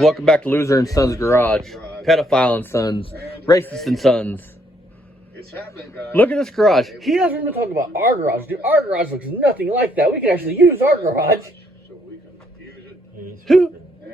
Welcome back to Loser and Sons Garage. Pedophile and Sons. Racist and Sons. Look at this garage. He doesn't even talk about our garage, dude. Our garage looks nothing like that. We can actually use our garage.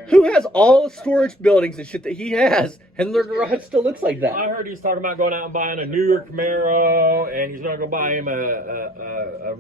Who has all the storage buildings and shit that he has, and their garage still looks like that? I heard he's talking about going out and buying a newer Camaro, and he's going to go buy him a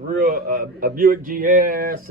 Buick GS,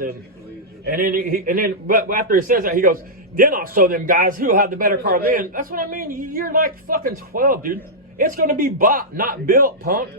but after he says that, he goes, then I'll show them guys who'll have the better car then. That's what I mean. You're like fucking 12, dude. It's going to be bought, not built, punk.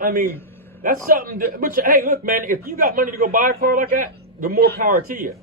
I mean, that's something that, which, hey, look, man, if you got money to go buy a car like that, the more power to you.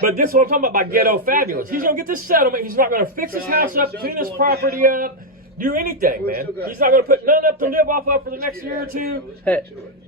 But this is what I'm talking about by ghetto fabulous. He's going to get this settlement. He's not going to fix his house up, clean his property up, do anything, man. He's not going to put none up to live off of for the next year or two.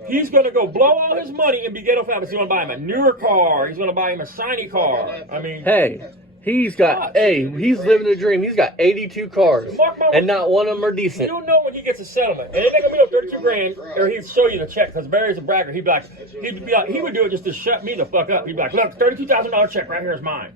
He's going to go blow all his money and be ghetto fabulous. He's going to buy him a newer car. He's going to buy him a shiny car. I mean, hey, he's living a dream. He's got 82 cars, and not one of them are decent. You'll know when he gets a settlement. And it ain't going to be no 32 grand, or he'd show you the check, because Barry's a bragger. He would do it just to shut me the fuck up. He'd be like, look, $32,000 check right here is mine.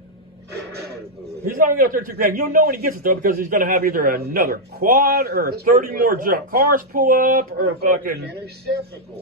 He's not going to get 32 grand. You'll know when he gets it, though, because he's going to have either another quad or 30 more junk cars pull up or fucking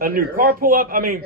a new car pull up. I mean,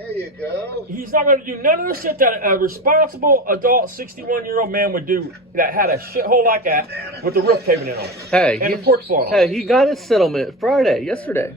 he's not going to do none of the shit that a responsible adult 61-year-old man would do that had a shithole like that with the roof caving in on it. Hey, and the porch falling off. Hey, he got his settlement yesterday.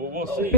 We'll see.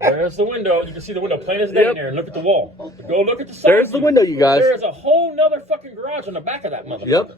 There's the window. You can see the window plain as day in there. And look at the wall. Go look at the side. There's the window, you guys. There's a whole nother fucking garage on the back of that motherfucker.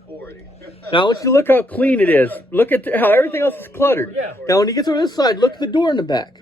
Yep. Now, I want you to look how clean it is. Look at how everything else is cluttered. Yeah. Now, when he gets over this side, look at the door in the back.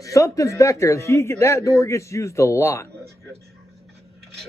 Something's back there. That door gets used a lot. Let's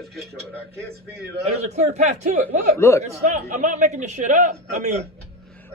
get to it. I can't speed it up. And there's a clear path to it. Look. It's not. I'm not making this shit up. I mean.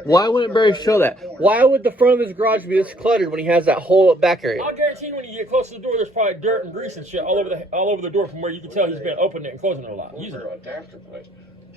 Why wouldn't Barry show that? Why would the front of his garage be this cluttered when he has that whole back area? I'll guarantee you when you get close to the door, there's probably dirt and grease and shit all over the door from where you can tell he's been opening it and closing it a lot. Using it.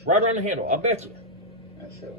Right around the handle, I bet you. That's a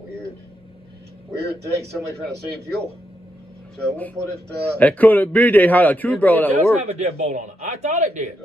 weird thing. Somebody trying to save fuel. So we'll put it. That couldn't be. They had a two-barrel that worked. It does have a deadbolt on it. I thought it did.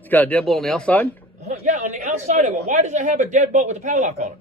It's got a deadbolt on the outside? Yeah, on the outside of it. Why does it have a deadbolt with a padlock on it?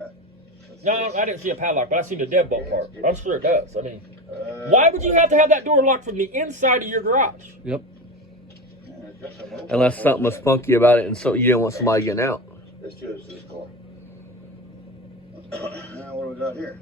No, I didn't see a padlock, but I seen the deadbolt part. I'm sure it does. I mean, why would you have to have that door locked from the inside of your garage? Yep. Unless something was funky about it and so you didn't want somebody getting out. Let's use this car. Now what do we got here?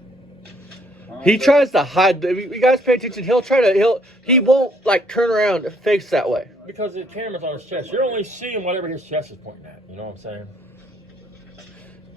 He tries to hide. If you guys pay attention, he won't like turn around and face that way. Because the camera's on his chest. You're only seeing whatever his chest is pointing at. You know what I'm saying?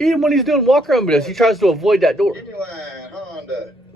Even when he's doing walk around videos, he tries to avoid that door.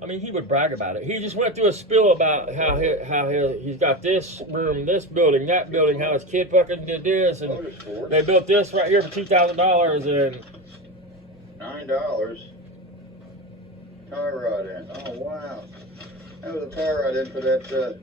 I mean, he would brag about it. He just went through a spill about how he's got this room, this building, that building, how his kid fucking did this, and they built this right here for $2,000 and $9. Tire rod in. Oh wow, that was a tire rod in for that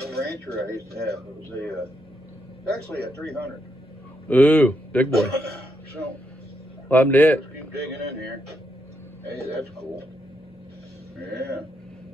old rancher I used to have. It was actually a 300. Ooh, big boy. So. Well, I'm dead. Keep digging in here. Hey, that's cool. Yeah.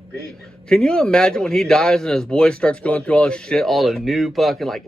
Peak. Can you imagine when he dies and his boy starts going through all this shit, all the new fucking like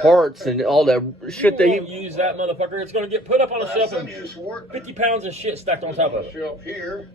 parts and all that shit that he use that motherfucker? It's going to get put up on a shelf and 50 pounds of shit stacked on top of it. Shelf here.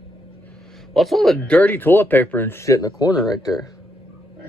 What's all the dirty toilet paper and shit in the corner right there?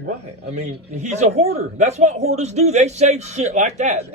Right. I mean, he's a hoarder. That's what hoarders do. They save shit like that.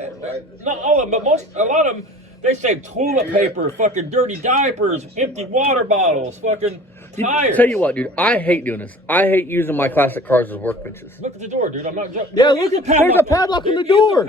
Not all of them, but a lot of them. They save toilet paper, fucking dirty diapers, empty water bottles, fucking tires. Tell you what, dude, I hate doing this. I hate using my classic cars as workbenches. Look at the door, dude. I'm not joking. Yeah, look at there's a padlock on the door.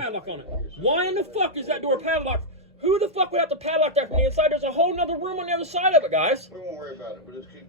Why in the fuck is that door padlocked? Who the fuck would have to padlock that from the inside? There's a whole nother room on the other side of it, guys. We won't worry about it. We'll just keep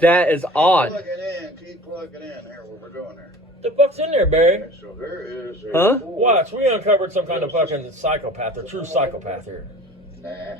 that is odd. Keep plugging in here what we're doing there. The fuck's in there, Barry? Okay, so there is huh? Watch, we uncovered some kind of fucking psychopath, or true psychopath here. Nah,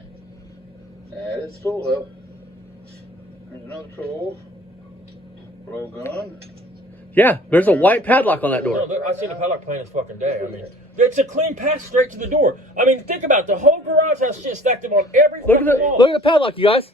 it's full though. There's another tool. Blow gun. Yeah, there's a white padlock on that door. No, I've seen a padlock plain as fucking day. I mean, it's a clean path straight to the door. I mean, think about it. The whole garage has shit stacked up on every fucking wall. Look at the padlock, you guys.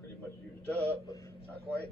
Pretty much used up, but not quite.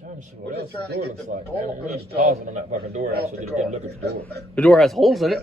Trying to see what else the door looks like. Man, we need to pause on that fucking door and actually get a good look at the door. The door has holes in it.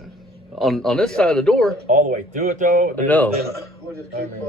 On this side of the door. All the way through it though. No. We'll just I keep, mean,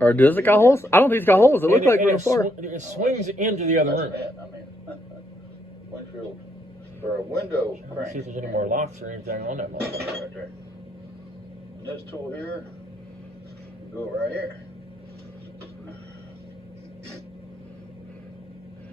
Or does it got holes? I don't think it's got holes. It looks like from afar. It swings into the other room. I mean, windshield or a window See if crank. there's any more locks or anything on that motherfucker. Right there. And this tool here, go right here.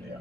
Yeah.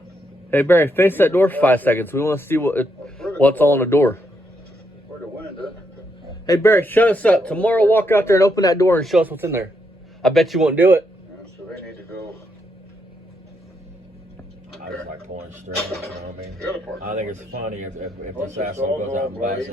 Hey Barry, face that door for 5 seconds. We want to see what's all on the door. Where the window. Hey Barry, shut us up. Tomorrow, walk out there and open that door and show us what's in there. I bet you won't do it. So they need to go. I just like pulling strings, you know what I mean? The other part. I think it's funny if this asshole goes out and buys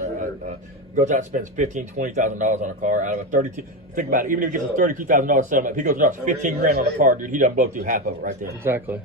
goes out and spends $20,000 on a car out of a 32. Think about it. Even if he gets a $32,000 settlement, if he goes out 15 grand on a car, dude, he done blow through half of it right there. Exactly.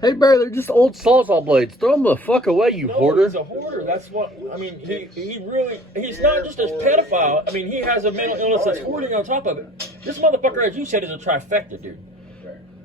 Hey Barry, they're just old Sawzall blades. Throw them the fuck away, you No, hoarder. he's a hoarder. That's what I mean. He really he's not just a pedophile. I mean, he has a mental illness that's hoarding on top of it. This motherfucker, as you said, is a trifecta, dude.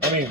I mean,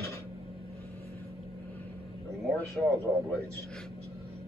The more Sawzall blades.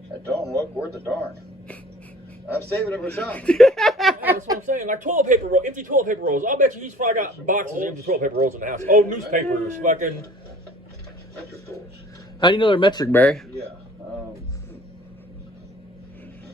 That don't look worth a darn. I'm saving it for something. yeah, that's what I'm saying. Like toilet paper roll, empty toilet paper rolls. I'll bet you he's probably got boxes of empty toilet paper rolls in the house. Old newspapers, fucking. Metric tools. How do you know they're metric, Barry? Yeah. I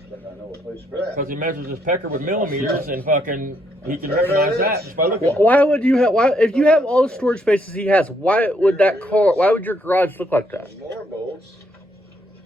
think I know a place for that. Because he measures his pecker with millimeters and fucking he can recognize that just by looking. Why would you have? Why if you have all the storage spaces he has? Why would that car? Why would your garage look like that? More bolts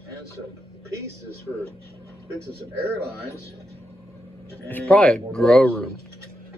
and some pieces for fixing some airlines. It's probably a grow room,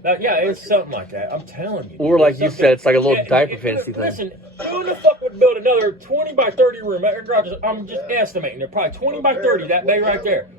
Yeah, it's something like that. I'm telling you. or like you Something- said, it's like a little Yeah, diaper fantasy thing. Listen, who the fuck would build another 20 by 30 room? That garage is, I'm just estimating. They're probably 20 by 30, that bay right there.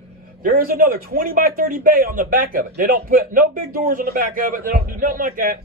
There is another 20 by 30 bay on the back of it. They don't put no big doors on the back of it. They don't do nothing like that.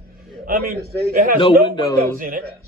I mean, it has No no windows. windows in it.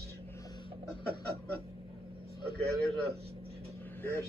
Okay, there's a.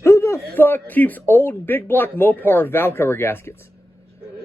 Who the fuck keeps old big block Mopar valve cover gaskets?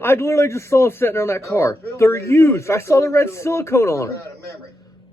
I literally just saw them sitting on that car. They're used. I saw the red silicone on them.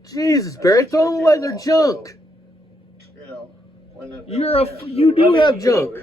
Jesus, Barry, throw them away. They're junk. You know, when the, You do have junk.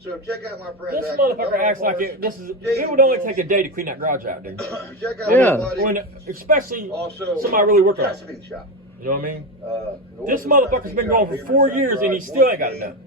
So check out my friend. This motherfucker acts like it would only take a day to clean that garage out, dude. Check out Yeah. my buddy. When, especially Also, somebody really worked on it. recipe shop. You know what I mean? The This one- motherfucker's been going for 4 years and he still ain't got it done.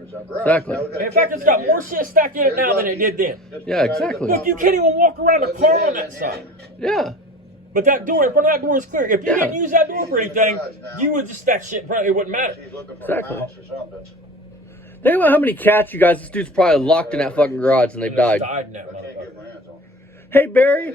Exactly. In fact, it's got more shit stacked in it now than it did then. Yeah, exactly. Look, you can't even walk around the car on that side. Yeah. But that door in front of that door is clear. If you Yeah. didn't use that door for anything, you would just stack shit in front of it. It wouldn't matter. Exactly. Think about how many cats you guys, this dude's probably locked in that fucking garage and they've died. In that motherfucker. Hey Barry,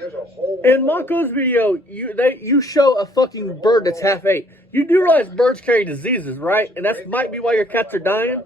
in Monko's video, you show a fucking bird that's half ate. You do realize birds carry diseases, right? And that might be why your cats are dying.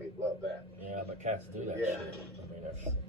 Yeah, but cats do that Yeah. shit. I mean,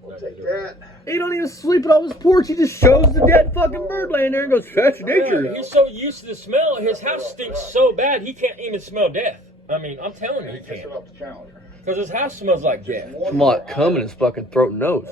that's Take that. He don't even sleep on his porch. He just shows the dead fucking bird laying there and goes, "Fetch Yeah, nature." he's so used to the smell. His house stinks so bad he can't even smell death. I mean, I'm telling you, he can't. Off the Challenger. Because his house smells like death. Smell it come in his fucking throat and nose.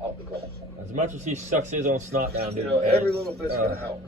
Off the call. As much as he sucks his own snot down, You dude. know, every little bit's gonna help.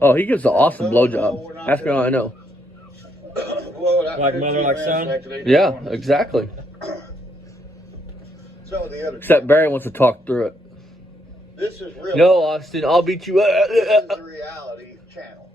Oh, he gives an awesome blowjob. That's all I know. Like mother, like son? Yeah, exactly. Some of the other. Except Barry wants to talk through it. This is real. No, Austin, I'll beat you. This is the reality channel.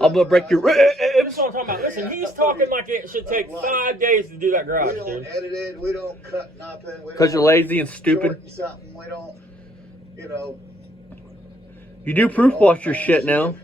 I'm gonna break your. That's what I'm talking about. Listen, he's talking like it should take 5 days to do that We garage, don't dude. edit it. We don't cut nothing. Because you're lazy and stupid. shorten something. We don't. You know. You do proof wash your shit now.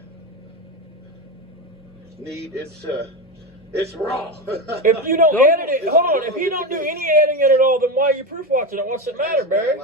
It's raw. If you don't edit it, hold on. If you don't do any editing at all, then why are you proof watching it? What's it matter, Barry?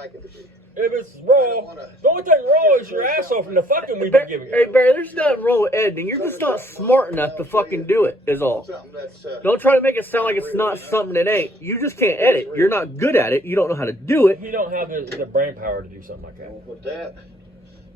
If it's raw, the only thing raw is your asshole from the fucking we've been giving Hey you. Barry, there's nothing wrong with editing. You're just not smart enough to fucking do it, is all. Something that's, Don't try to make it sound like it's not something it ain't. You just can't edit. You're not good at it. You don't know how to do it. You don't have the brain power to do something like that. We'll put that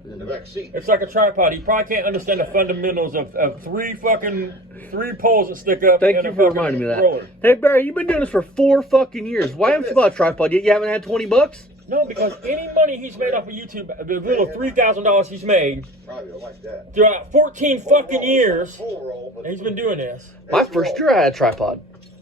in the back seat. It's like a tripod. He probably can't understand the fundamentals of three poles that stick up. Thank and you a for fucking reminding me of roller. that. Hey Barry, you've been doing this for 4 fucking years. Why haven't you bought a tripod yet? You haven't had $20? No, because any money he's made off of YouTube, the little $3,000 he's made Probably don't like that. throughout 14 fucking years, Full roll, but and he's been doing this. My first year I had a tripod.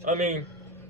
I mean,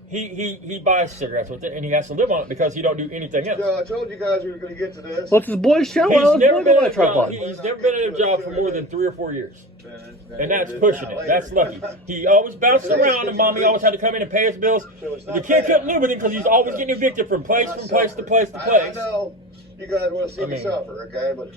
he buys cigarettes with it, and he has to live on it because he don't do anything else. So I told you guys we were going to get to this. What's his boy's show? He's never been in a job. He's never been in a job for more than 3 or 4 years, and that's pushing it. That's lucky. He always bounced around, and mommy always had to come in and pay his bills. The kid couldn't live with him because he's always getting evicted from place to place to place to place. I know you guys want to see me suffer, okay? But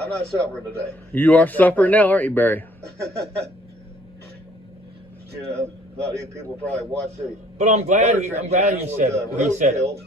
I'm not suffering today. You are suffering now, aren't you, Barry? You know, a lot of you people probably watch the. But I'm glad he said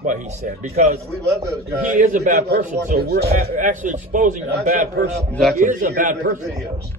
what he said because We love those guys. he is a We bad do like to person. watch So those we're shows. actually exposing And a I'm bad suffering person. now. Exactly. He is a bad Making person. videos.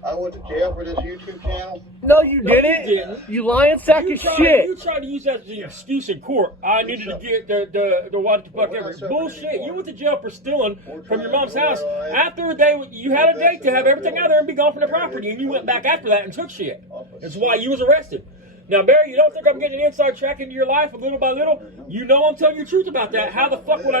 I went to jail for this YouTube channel. No, you No, you didn't. didn't. You lying sack of You shit. tried to use that as an excuse in court. I needed to get the what the fuck ever. Bullshit. You went to jail for stealing from your mom's house after you had a date to have everything out there and be gone from the property, and you went back after that and took shit. That's why you was arrested. Now, Barry, you don't think I'm getting an inside track into your life little by little? You know I'm telling you the truth about that. How the fuck would I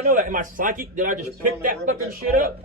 know that? Am I psychic? Did I just pick that fucking shit up?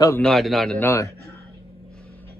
Hell, deny.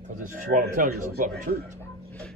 Because it's what I'm telling you is the fucking truth.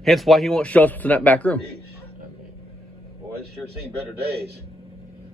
Hence why he won't show us what's in that back room. Jeez. Boy, it's sure seen better days.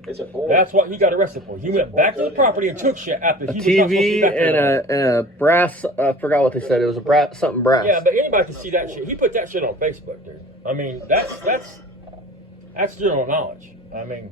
It's a four. That's what he got arrested for. He went back to the property and took shit after A he was not supposed to be TV back there. and a brass. I forgot what they said. It was a brass, something brass. Yeah, but anybody can see that shit. He put that shit on Facebook, dude. I mean, that's general knowledge. I mean,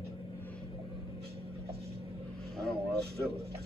I don't know what else to do with it.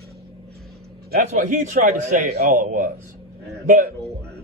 that's what he tried to say all it was. And But- metal and-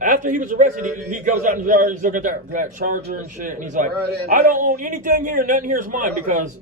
After he was arrested, he goes out in the yard, he's looking at that charger and shit, and he's like, I don't own anything here, nothing here is mine, because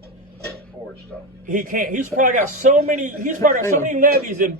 Ford stuff. he can't. He's probably got so many levies and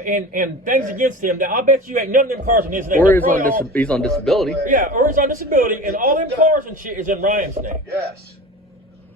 things against him that I bet you ain't none of them cars in his name. Or They're he's on probably all- he's on disability. Yeah, or he's on disability, and all them cars and shit is in Ryan's name. Yes.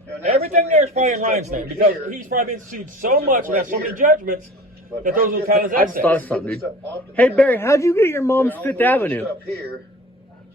And that's Everything what there is we probably in stuff Ryan's name, moved because here. he's probably been sued so much and has so many judgments But that those are kind of I just thought assets. of something, dude. Hey, Barry, how'd you get your mom's Fifth Avenue?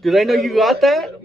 Do they know you got that?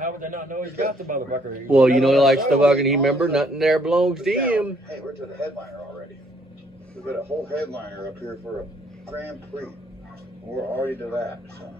How would they not know he's got the motherfucker? Well, you know he likes to fucking. He remember nothing there belongs to him. Hey, we're to the headliner already. We've got a whole headliner up here for a Grand Prix. We're already to that. So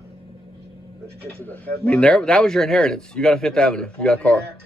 let's get to the headliner. I mean, that was your inheritance. You got a Fifth Avenue. You got a car.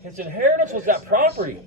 His inheritance was that property.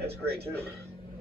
That's great too.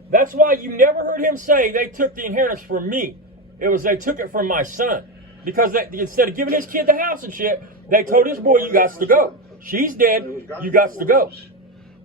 That's why you never heard him say they took the inheritance from me. It was they took it from my son. Because instead of giving his kid the house and shit, they told his boy, you got to go. She's dead, you got to go.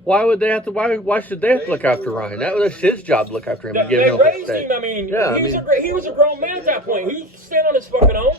Why would they have to? Why should they have to look after Ryan? That was his job to look after him and give They him a raised stay. him, I mean, Yeah, he was a grown man at that point. He stand on his fucking own.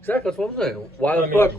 Exactly, that's what I'm saying.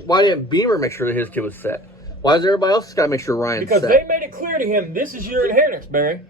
Why didn't Beamer make sure that his kid was set? Why does everybody else got to make sure Ryan's Because set? they made it clear to him, this is your inheritance, Barry.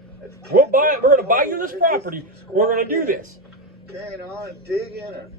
We're going to buy you this property. We're going to do this. Carrying on and digging and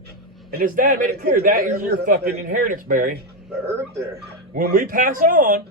And his dad made it clear, that is your fucking inheritance, Barry. the earth there. When we pass on,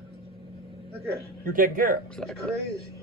Look at it. you're taken care of. It's crazy.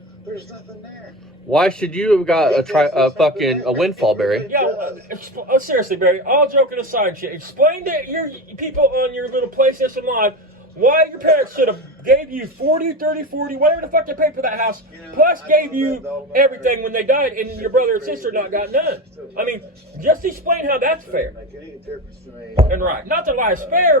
There's nothing there. Why should you have got a windfall, Barry? Yeah, seriously, Barry, all joking aside and shit, explain to your people on your little PlayStation Live why your parents should have gave you 40, 30, 40, whatever the fuck they paid for that house, plus gave you everything when they died, and your brother and sister not got none. I mean, just explain how that's fair Make any difference to me. and right. Not that life's fair,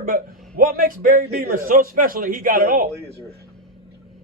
but what makes Barry Beamer so special that he got it all?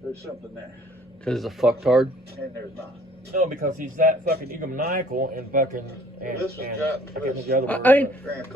There's something there, Because he's a fucktard. and there's not. No, because he's that fucking egomaniacal and fucking I can't think of the other word. I mean,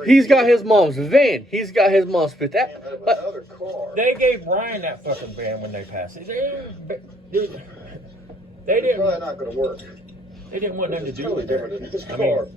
he's got his mom's van. He's got his mom's Fifth Avenue. Another car. They gave Brian that fucking van when they passed. They It's didn't. probably not going to work. They didn't want nothing to It's do totally with different it. than this I car.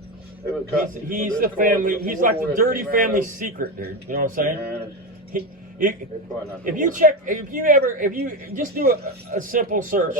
mean, he's the family. He's like the dirty family secret, dude. You know what I'm saying? And He, it's probably not if gonna you work. check, if you just do a simple search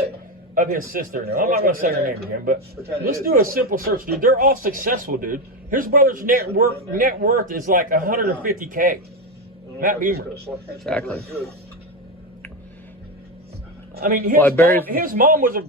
of his sister. Now, I'm not going to say her name again, but let's do a simple search, dude. They're all successful, dude. His brother's net worth is like 150K. Matt Beamer. Exactly. I mean, his mom was a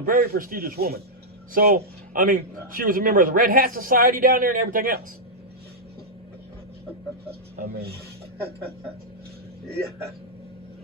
very prestigious woman. So, I mean, she was a member of the Red Hat Society down there and everything else. I mean, Yeah.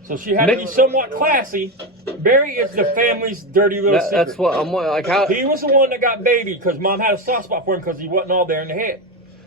so she had to be somewhat classy. Barry is the family's dirty little secret. That's what I'm like. How? He was the one that got baby because mom had a soft spot for him because he wasn't all there in the head.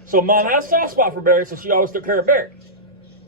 So mom had a soft spot for Barry, so she always took care of Barry.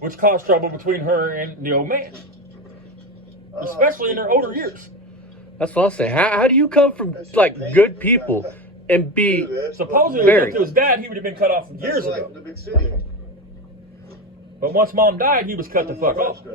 which caused trouble between her and the old man, especially in their older years. That's what I'll say. How do you come from like good people and be Supposedly, married? to his dad, he would have been cut off years ago. But once Mom died, he was cut the fuck off.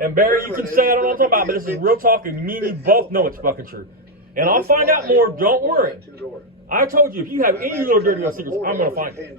And Barry, you can say I don't know what I'm talking about, but this is real talk, and me and you both know it's fucking true. And I'll find out more. Don't worry. I told you, if you have any little dirty little secrets, I'm gonna find it.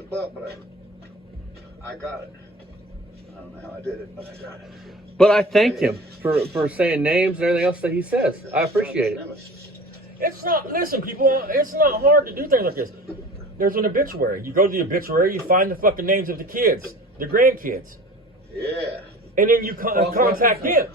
I got it. I don't know how I did it, but I got it. But I thank him for saying names and everything else that he says. I appreciate it. It's not, listen, people, it's not hard to do things like this. There's an obituary. You go to the obituary, you find the fucking names of the kids, the grandkids. Yeah. And then you contact them.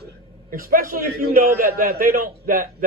Especially if you know that they don't, that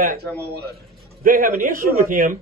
they have an issue with him.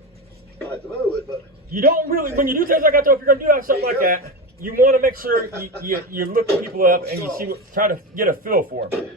You don't really, when you do things like that, though, if you're going to do something like that, you want to make sure you look the people up and you see try to get a feel for them.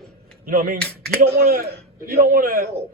You know what I mean? You don't want to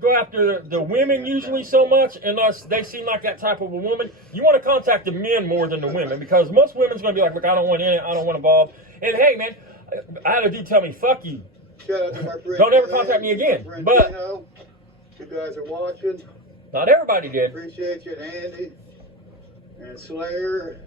go after the women usually so much unless they seem like that type of a woman. You want to contact the men more than the women because most women's going to be like, look, I don't want in it, I don't want involved. And hey, man, I had a dude tell me, fuck you. Don't ever contact me again. But you guys are watching. Not everybody did. Appreciate you, and Andy, and Slayer,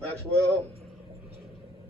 Maxwell,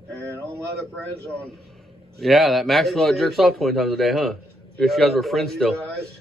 and all my other friends on. Yeah, that Maxwell jerks off 20 times a day, huh? If you guys were friends still. Guys.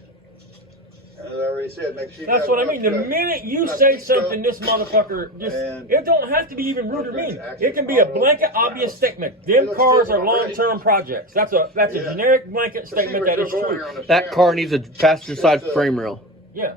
As I already said, make sure that's what I mean. The minute you say something, this motherfucker just, it don't have to be even rude or mean. It can be a blanket, obvious statement. Them cars are long-term projects. That's a generic blanket statement that is true. That car needs a passenger side frame rail. Yeah.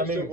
I mean,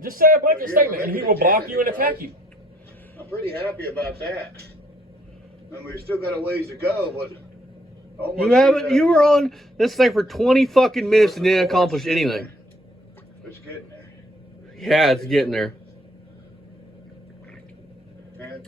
just say a blanket statement and he will block you and attack you. I'm pretty happy about that. And we've still got a ways to go, but you were on this thing for 20 fucking minutes and didn't accomplish anything. It's getting there. Yeah, it's getting there.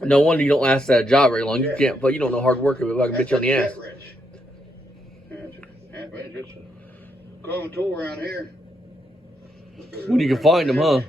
No wonder you don't last that job very long. You can't, but you don't know hard work if I can bitch on the ass. And just going tool around here. When you can find them, huh?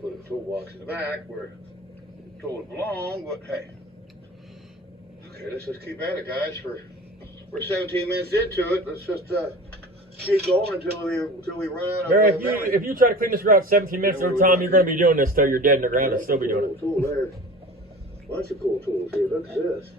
Put a toolbox in the back where tools belong, but hey. Okay, let's just keep at it, guys. We're 17 minutes into it. Let's just keep going until we run out of Barry, if you try to clean this garage 17 minutes at a time, you're going to be doing this till you're dead in the ground and still be doing it. Tool there. Bunch of cool tools here. Look at this.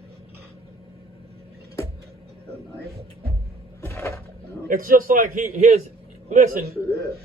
A knife. No. It's just like listen.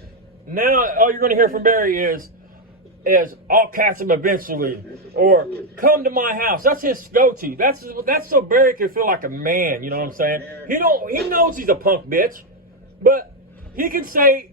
Now all you're going to hear from Barry is I'll catch him eventually, or come to my house. That's his go-to. That's so Barry can feel like a man. You know what I'm saying? He knows he's a punk bitch, but he can say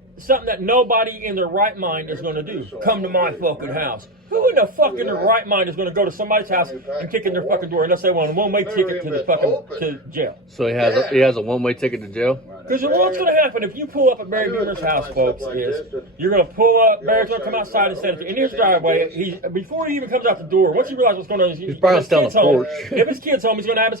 something that nobody in their right mind is going to do. Come to my fucking house. Who in the fuck in their right mind is going to go to somebody's house and kick in their fucking door unless they want a one-way ticket to the fucking to jail? So he has a one-way ticket to jail. Because what's going to happen if you pull up at Barry Beamer's house, folks, is you're going to pull up, Barry's going to come outside and stand in his driveway. Before he even comes out the door, once he realizes what's going on, he's probably still on the porch. If his kid's home, he's going to have his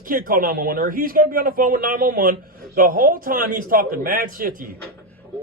kid call 911, or he's going to be on the phone with 911 the whole time he's talking mad shit to you.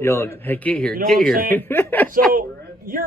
Yelling, hey, get here, you know get here. So you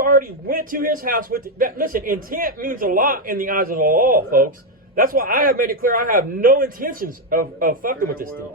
already went to his house with that. Listen, intent means a lot in the eyes of the law, folks. That's why I have made it clear I have no intentions of fucking with this dude.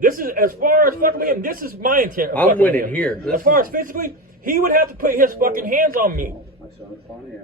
This is, as far as fucking with him, this is my intent. I'm winning here. As far as physically, he would have to put his fucking hands on me.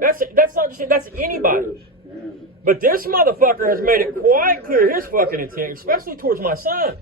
That's not just, that's anybody. But this motherfucker has made it quite clear his fucking intent, especially towards my son.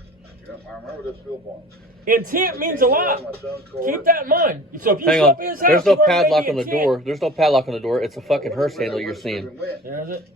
I remember this field form. Intent means a lot. Keep that in mind. So if you Hang show on. up in his house, There's no you've already padlock made on the intent. door. There's no padlock on the door. It's a fucking hearse handle you're seeing. Yeah, is it?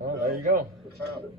Oh, there you go. Found it.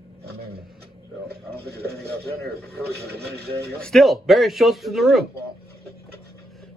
So I don't think there's anything else in there. Still, Barry shows up to the room.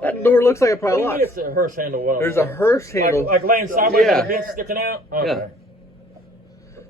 That door looks like a What do you padlock. mean it's a hearse handle? There's a hearse handle. Like laying sideways Yeah. with a bench sticking out? Okay. Yeah.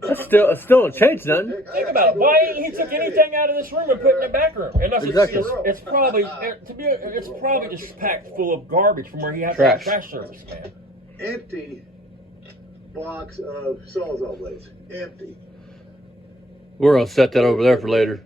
That's still a change, nothing. Think about it. Why ain't he took anything out of this room and put it in the back room? Unless Exactly. it's probably just packed full of garbage from where he had Trash. that trash service, man. Empty box of Sawzall blades. Empty. We're gonna set that over there for later.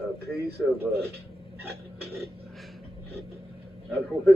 A piece of wood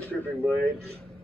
stripping blade.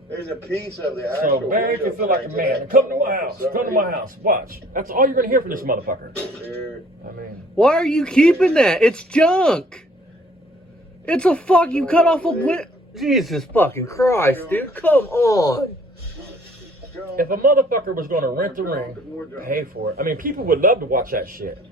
There's a piece of the So actual Barry window can feel like a frame man. that Come to I my put house. on Come to my house. Watch. That's all you're gonna hear from this motherfucker. Dude, I mean, Why are you keeping that? It's junk. It's a fuck. You cut off a win. Jesus fucking Christ, dude. Come on. if a motherfucker was gonna rent the ring, pay for it. I mean, people would love to watch that shit.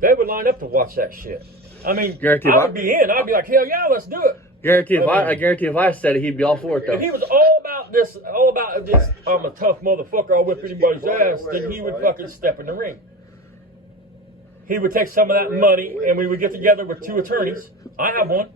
They would line up to watch that shit. I mean, Guaranteed I would be in. I'd be like, hell yeah, let's do it. I guarantee if I said it, he'd be all for it If though. he was all about this, I'm a tough motherfucker, I'll whip anybody's ass, then he would fucking step in the ring. He would take some of that money and we would get together with 2 attorneys. I have one.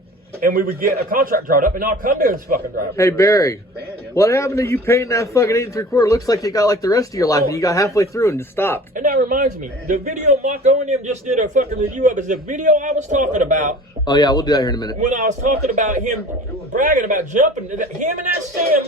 And we would get a contract drawn up and I'll come to his fucking drive. Hey Barry, what happened to you painting that fucking 8 3/4? Looks like you got like the rest of your life and you got halfway through and just stopped. And that reminds me, the video Mako and them just did a fucking review of is the video I was talking about. Oh yeah, we'll do that here in a minute. When I was talking about him bragging about jumping, him and that Sam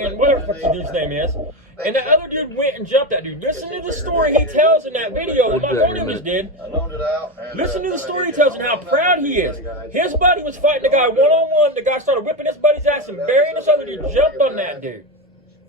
and whatever the fuck the dude's name is, and that other dude went and jumped that dude. Listen to the story he tells in that video that Mako and them just did. I loaned it out. And, Listen to the story he tells and how proud he is. His buddy was fighting the guy one-on-one. The guy started whipping his buddy's ass and Barry and this other dude jumped on that dude.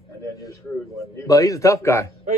And then you're screwed when you. But he's a tough guy. I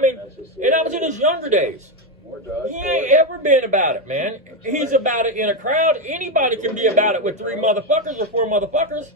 mean, and that was in his younger days. He ain't ever been about it, man. He's about it in a crowd. Anybody can be about it with 3 motherfuckers or 4 motherfuckers.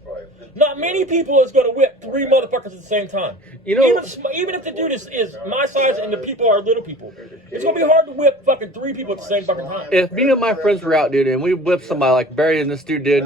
Not many people is going to whip 3 motherfuckers at the same time. You know, even if the dude is my size and the people are little people, it's going to be hard to whip fucking 3 people at the same fucking time. if me and my friends were out, dude, and we whipped somebody like Barry and this dude did,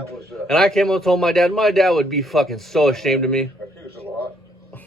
and I came up and told my dad would be fucking so ashamed of me.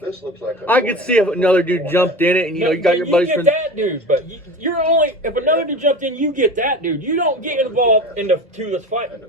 This looks like I could see if another dude jumped in it, and you got your buddies. You get that dude, but you're only if another dude jumped in, you get that dude. You don't get involved in the 2 that's fighting.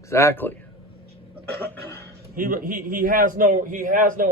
Exactly. He has no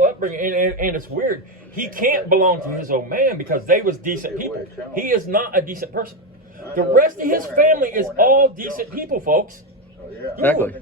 upbringing, and it's weird. He can't belong to his old man because they was decent people. He is not a decent person. The rest of his family is all decent people, folks. Exactly.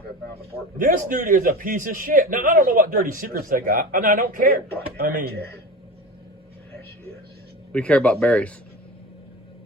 This dude is a piece of shit. Now I don't know what dirty secrets they got, and I don't care. I mean, We care about berries.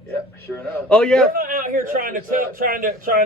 Yeah, sure enough. Oh yeah. they're not out here trying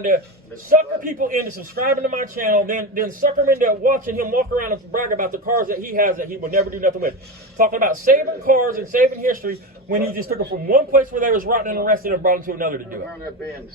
to sucker people into subscribing to my channel, then sucker them into watching him walk around and brag about the cars that he has that he would never do nothing with. Talking about saving cars and saving history when he just took them from one place where they was rotten and arrested and brought them to another to do it. I remember that being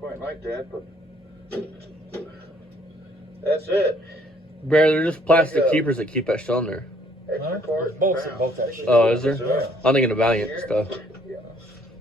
quite like that, but that's it. Barry, they're just plastic keepers that keep that shit on there. Extra card. Both that shit. Oh, is there? Yeah. I'm thinking of Valiant stuff.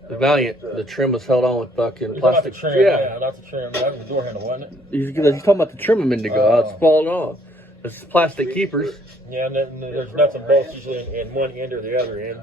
The Valiant, the trim was held on with fucking You're talking about the plastic. trim, yeah, not the trim. That was the door handle, wasn't it? He's talking about the trim a minute ago. It's falling off. It's plastic keepers. Yeah, and then there's nuts and bolts usually in one end or the other end.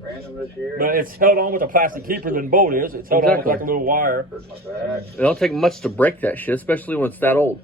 Random this year. But it's held on with a plastic keeper than the bolt is. It's held on with like a little wire. Hurt my back. It don't take much to break that shit, especially when it's that old.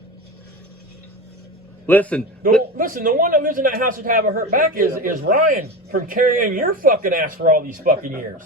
Listen. Listen, the one that lives in that house that have a hurt back is Ryan from carrying your fucking ass for all these fucking years.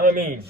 I mean,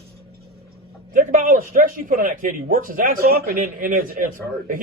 think about all the stress you put on that kid. He works his ass off, and he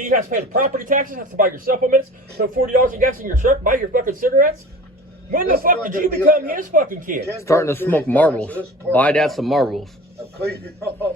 has to pay the property taxes, has to buy your supplements, put $40 in gas in your truck, buy your fucking cigarettes. When the fuck did you become his fucking kid? Starting to smoke marbles. Buy Dad some marbles. I'm cleaning off the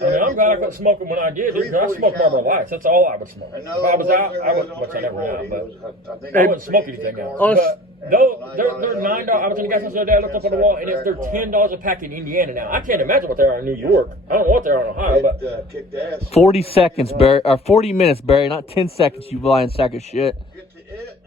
I mean, I'm glad I quit smoking when I did. Dude. I smoked Marlboro Lights. That's all I would smoke. If I was out, I wouldn't, which I never went out, but I wouldn't smoke anything else. But they're $9. I was in the gas station the other day, I looked up on the wall, and they're $10 a pack in Indiana now. I can't imagine what they are in New York. I don't know what they are in Ohio, but kicked ass. 40 seconds, Barry. Or 40 minutes, Barry. Not 10 seconds, you lying sack of shit. Get to it.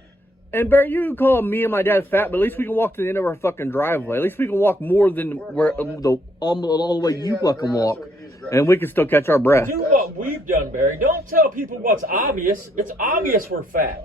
And Barry, you can call me and my dad fat, but at least we can walk to the end of our fucking driveway. At least we can walk more than where all the way you fucking walk. And we can still catch our breath. do what we've done, Barry. Don't tell people what's obvious. It's obvious we're fat.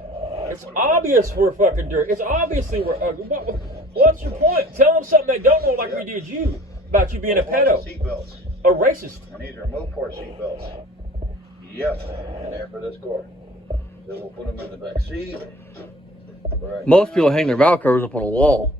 It's obvious we're fucking dirty. It's obviously we're ugly. What's your point? Tell them something they don't know like we did you about you being a pedo, Seatbelts. a racist. I need to remove 4 seatbelts. Yep, in there for this car. Then we'll put them in the back seat. Right. Most people hang their valve covers up on a wall.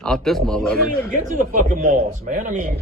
Not this You can't motherfucker. even get to the fucking walls, man. I mean,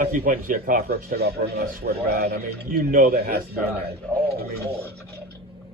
I keep waiting to see a cockroach take off running, I swear to God. I mean, you know that has to be in there. Oh, I mean, Lord.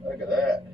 Look at that.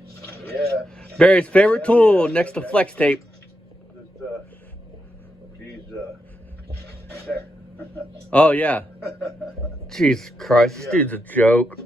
Yeah. Barry's favorite tool next to flex tape. Just, she's, there. Oh, yeah. Jesus Christ. This dude's a joke.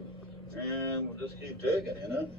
And we'll just keep digging, you know.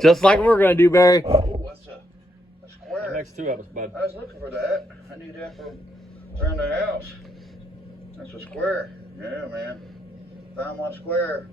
Just like we're gonna do, Barry. Oh, what's a square? That makes two of us, bud. I was looking for that. I need that for around the house. That's a square. Yeah, man. Found one square.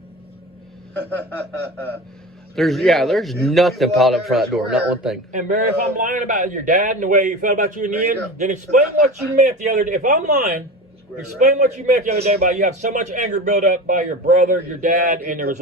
There's nothing piled up front of that door, not one thing. And Barry, if I'm lying about your dad and the way he felt about you in the end, then explain what you meant the other day. If I'm lying, explain what you meant the other day about you have so much anger built up by your brother, your dad, and there was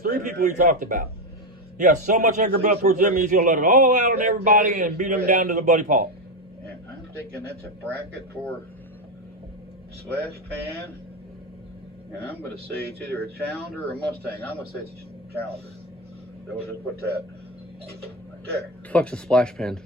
three people he talked about. He has so much anger built up towards them, he's going to let it all out on everybody and beat them down to the bloody pulp. And I'm thinking that's a bracket for slash pan. And I'm going to say it's either a Challenger or a Mustang. I'm going to say it's a Challenger. So we'll just put that right there. The fuck's a splash pan?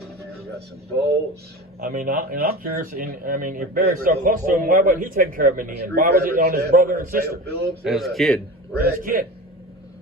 And then we got some bolts. I mean, I'm curious. If Barry's so close to him, why wasn't he taking care of him in the end? Why was it on his brother and sister? And his kid. His kid.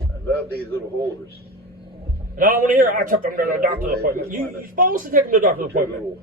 I love these little holders. And I don't want to hear, I took him to the doctor's appointment. You're supposed to take him to the doctor's appointment.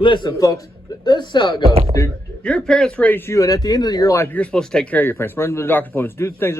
Listen, folks, this is how it goes, dude. Your parents raised you, and at the end of your life, you're supposed to take care of your parents. Run to the doctor's appointments, do the things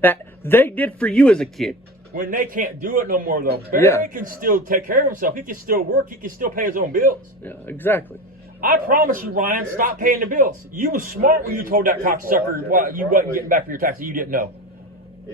that they did for you as a kid. When they can't do it no more, though, Barry can still take care of himself. He can still work. He can still pay his own bills. Yeah, exactly. I promise you, Ryan, stop paying the bills. You was smart when you told that cocksucker you wasn't getting back for your taxes. You didn't know.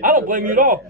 I don't blame you at all.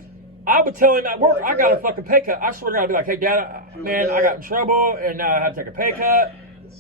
I would tell him at work, I got a fucking pay cut. I swear to God, I'd be like, hey, Dad, man, I got in trouble, and now I had to take a pay cut.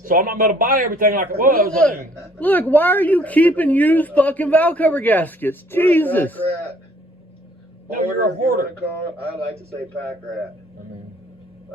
So I'm not going to buy everything like it was. Look, why are you keeping used fucking valve cover gaskets? Jesus. No, you're a hoarder. I like to say pack rat.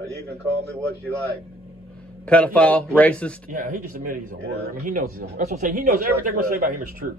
You can call me what you like. Pedophile, racist. Yeah, he just admitted he's a hoarder. I mean, he knows he's a hoarder. That's what I'm saying. He knows everything we're saying about him is true.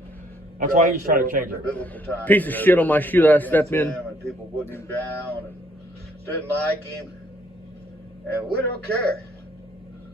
That's why he's trying to change it. Piece of shit on my shoe that I stepped in. And people putting him down and didn't like him. And we don't care.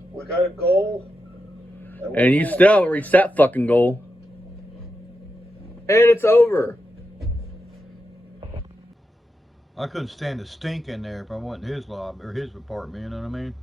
We got a goal. And you still haven't reached that fucking goal. And it's over. I couldn't stand the stink in there if I went in his lobby or his apartment, you know what I mean?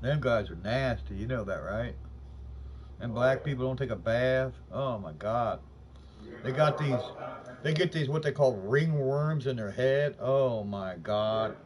Them guys are nasty, you know that, right? And black people don't take a bath. Oh my God. They get these what they call ringworms in their head. Oh my God.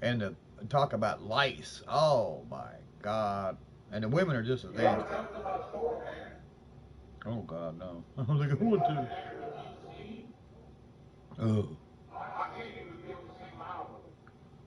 And to talk about lice. Oh my God. And the women are just as nasty. Oh God, no. I don't think I want to. Oh.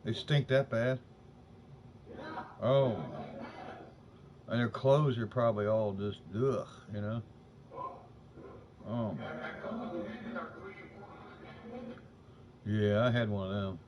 They stink that bad. Oh. And their clothes are probably all just ugh, you know. Oh my God. Yeah, I had one of them.